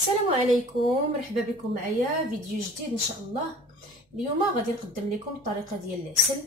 السلام عليكم، مرحبا بكم معايا فيديو جديد ان شاء الله. اليوم غادي نقدم لكم الطريقه ديال العسل.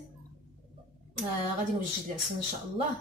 غادي نوجد العسل ان شاء الله،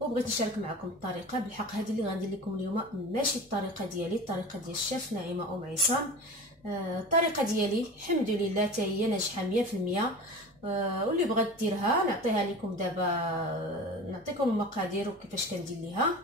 وبغيت نشارك معكم الطريقه. بالحق هذه اللي غندير لكم اليوم ماشي الطريقه ديالي، الطريقه ديال الشيف نعيمه عصام. الطريقه ديالي الحمد لله حتى هي ناجحه 100%. واللي بغات ديرها نعطيها لكم دابا، نعطيكم المقادير وكيفاش كندير ليها.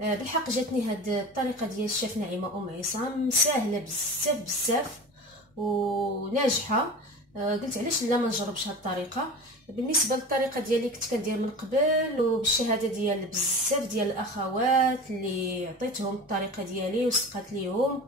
بالحق جاتني هاد الطريقه ديال الشيف نعيمه عصام ساهله بزاف بزاف وناجحه. قلت علاش لا ما نجربش هاد الطريقه. بالنسبه للطريقه ديالي كنت كندير من قبل، وبالشهاده ديال بزاف ديال الاخوات اللي عطيتهم الطريقه ديالي وسقات ليهم.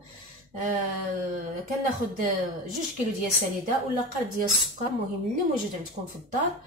كناخذ 2 كيلو ديال السنيده ولا قالب ديال السكر، مهم اللي موجود عندكم في الدار.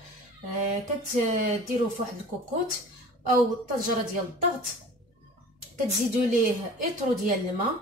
كتديروه في واحد الكوكوت او طنجره ديال الضغط، كتزيدوا ليه ايطرو ديال الماء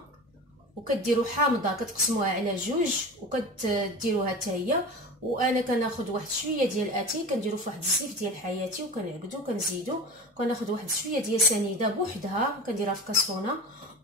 وكديروا حامضه كتقسموها على 2 وكديروها حتى هي. وانا كناخذ واحد شويه ديال اتاي كنديروا في واحد الزيف ديال حياتي وكنعقدو كنزيدو. كناخذ واحد شويه ديال سنيده بوحدها كنديرها في كاسرونه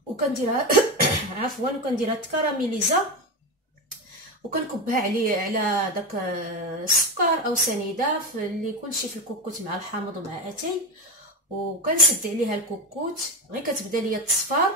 وكنديرها عفوا وكنديرها تكراميليزا وكنكبها على داك السكر او سنيده اللي كلشي في الكوكوت مع الحامض ومع اتاي. وكنسد عليها الكوكوت غير كتبدا ليا تصفر،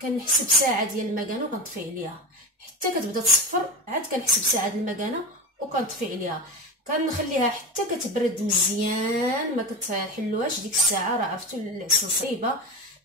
كنحسب ساعه ديال المكانه وكنطفي عليها حتى كتبدا تصفر. عاد كنحسب ساعه ديال المكانه وكنطفي عليها، كنخليها حتى كتبرد مزيان. ما كتحلوهاش ديك الساعه، راه عرفتوا العسل صعيبه،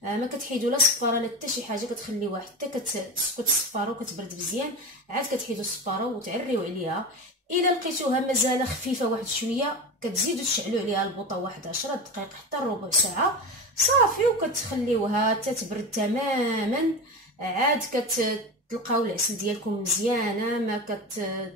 ما كتحيدوا لا صفاره لا حتى شي حاجه، كتخليوها حتى كتصفر وكتبرد مزيان. عاد كتحيدوا الصفاره وتعريو عليها. الا لقيتوها مازال خفيفه واحد شويه كتزيدوا تشعلوا عليها البوطه واحد 10 دقائق حتى ربع ساعه صافي، وكتخليوها حتى تبرد تماما. عاد كتلقاو العسل ديالكم مزيانه،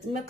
ما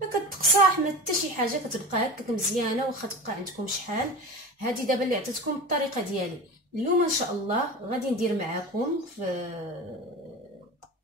كتقصاح ما حتى شي حاجه، كتبقى هكاك مزيانه واخا تبقى عندكم شحال. هذه دابا اللي عطيتكم الطريقه ديالي. اليوم ان شاء الله غادي ندير معكم في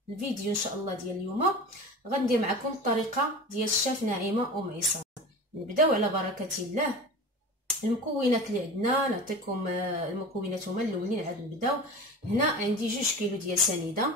الفيديو ان شاء الله ديال اليوم، غندير معكم الطريقه ديال الشيف نعيمه عصام. نبداو على بركه الله. المكونات اللي عندنا نعطيكم المكونات هما الاولين. عاد نبداو. هنا عندي 2 كيلو ديال سنيده،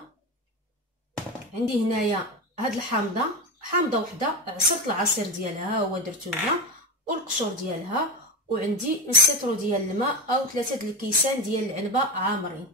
عندي هنايا هاد الحامضه، حامضه وحده عصرت العصير ديالها هو درتو هنا والقشور ديالها، وعندي نص لتر ديال الماء او 3 د الكيسان ديال العنبه عامرين.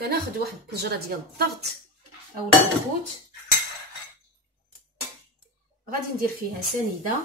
كناخذ واحد الطنجره ديال الضغط او الكوكوت، غادي ندير فيها سنيده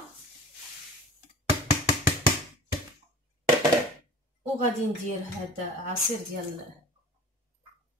وغادي ندير هذا عصير ديال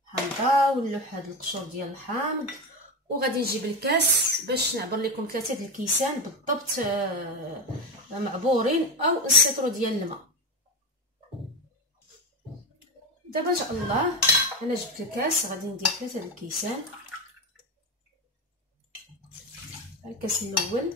الحامضه ونلوح هاد القشور ديال الحامض، وغادي نجيب الكاس باش نعبر لكم 3 د الكيسان بالضبط معبورين او السيترو ديال الماء. دابا ان شاء الله انا جبت الكاس، غادي ندير 3 د الكيسان. الكاس الاول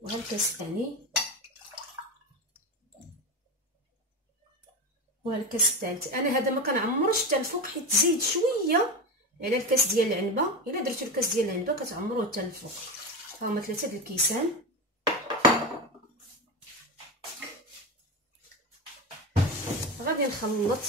وها الكاس الثاني وها الكاس الثالث. انا هذا ما كنعمرش حتى الفوق حيت تزيد شويه على الكاس ديال العنبه. الا درتو الكاس ديال العنبه كتعمروه حتى الفوق. ها هما 3 د الكيسان. غادي نخلط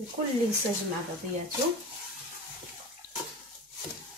الكل اللي ينسجم مع بعضياته،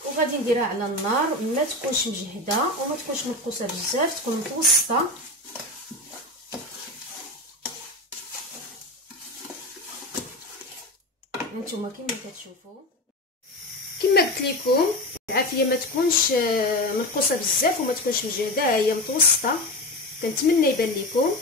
وغادي نديرها على النار ما تكونش مجهده وما تكونش منقوصه بزاف، تكون متوسطه. هانتوما كما كتشوفوا، كما قلت لكم العافيه ما تكونش منقوصه بزاف وما تكونش مجهده، هي متوسطه. كنتمنى يبان لكم.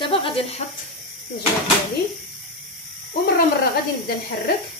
دابا غادي نحط الطنجره ديالي ومره مره غادي نبدا نحرك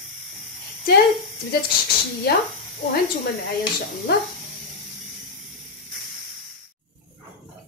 حتى تبدا تكشكش ليا، وهانتوما معايا ان شاء الله.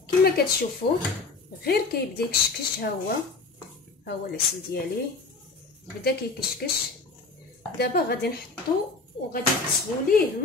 كما كتشوفوا غير كيبدا يكشكش، ها هو العسل ديالي بدا كيكشكش. دابا غادي نحطو وغادي نحسبوا ليه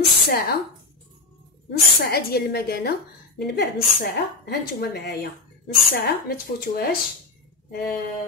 نص ساعه ديال المكانه. من بعد نص ساعه هانتوما معايا، نص ساعه ما تفوتوهاش.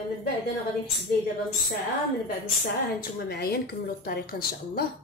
من بعد انا غادي نحسب ليه دابا نص ساعه، من بعد نص ساعه هانتوما معايا نكملوا الطريقه ان شاء الله.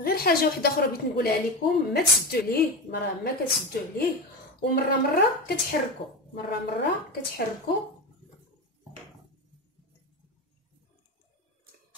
غير حاجه واحده اخرى بغيت نقولها لكم، ما تسدوا عليه، ما كتسدوا عليه، ومره كتحركوا مره كتحركوا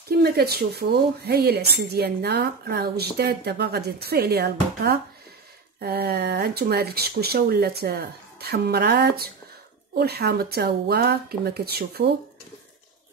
كما كتشوفوا. ها هي العسل ديالنا راه وجدات. دابا غادي نطفي عليها البوطه. هانتوما هاد الكشكوشه ولات تحمرات والحامض حتى هو كما كتشوفوا.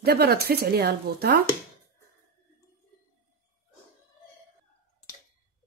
دابا راه طفيت عليها البوطه،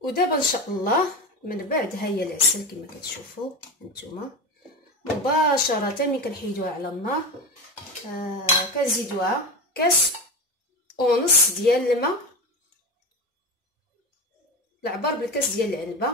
ودابا ان شاء الله من بعد ها هي العسل كما كتشوفوا هانتوما مباشره ملي كنحيدوها على النار. كنزيدوها كاس ونص ديال الماء، العبار بالكاس ديال العنبه.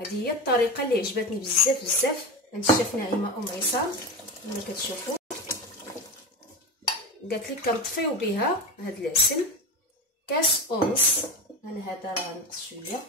هذه هي الطريقه اللي عجبتني بزاف عند الشيف نعيمه عصام كما كتشوفوا. قالت لي كنطفيو بها هاد العسل كاس ونص. انا هذا راه نقص شويه،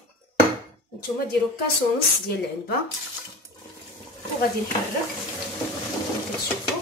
نتوما ديروا كاس ونص ديال العنبه وغادي نحرك كما كتشوفوا.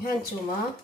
هانتوما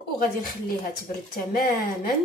وغادي نخليها تبرد تماما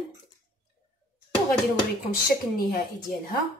وغادي نوريكم الشكل النهائي ديالها.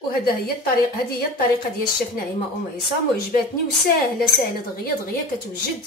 وهذا هي الطريقه، هذه هي الطريقه ديال الشيف نعيمه عصام وعجباتني وسهله دغيا كتوجد.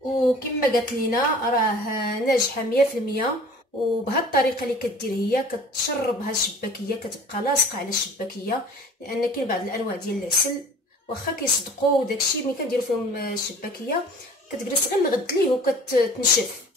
وكما قالت لينا راه ناجحه 100%. وبهذه الطريقه اللي كدير هي كتشربها الشباكيه كتبقى لاصقه على الشباكيه، لان كاين بعض الانواع ديال العسل واخا كيصدقوا داكشي ملي كنديروا فيهم الشباكيه كتجلس غير الغد ليه وكتنشف.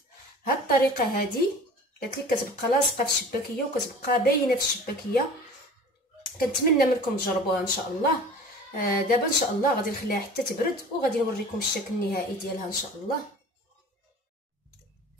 هاد الطريقه هذه قالت لك كتبقى لاصقه في الشباكيه وكتبقى باينه في الشباكيه. كنتمنى منكم تجربوها ان شاء الله. دابا ان شاء الله غادي نخليها حتى تبرد وغادي نوريكم الشكل النهائي ديالها ان شاء الله.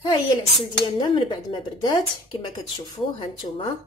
ها هي العسل ديالنا من بعد ما بردات كما كتشوفوا. هانتوما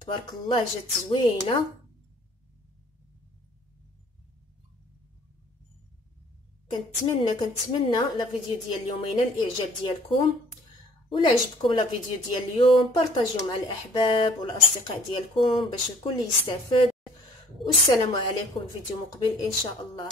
تبارك الله جات زوينه. كنتمنى لا فيديو ديال اليوم ينال الاعجاب ديالكم، ولا عجبكم لا فيديو ديال اليوم بارطاجيو مع الاحباب والاصدقاء ديالكم باش الكل يستافد. والسلام عليكم. فيديو مقبل ان شاء الله.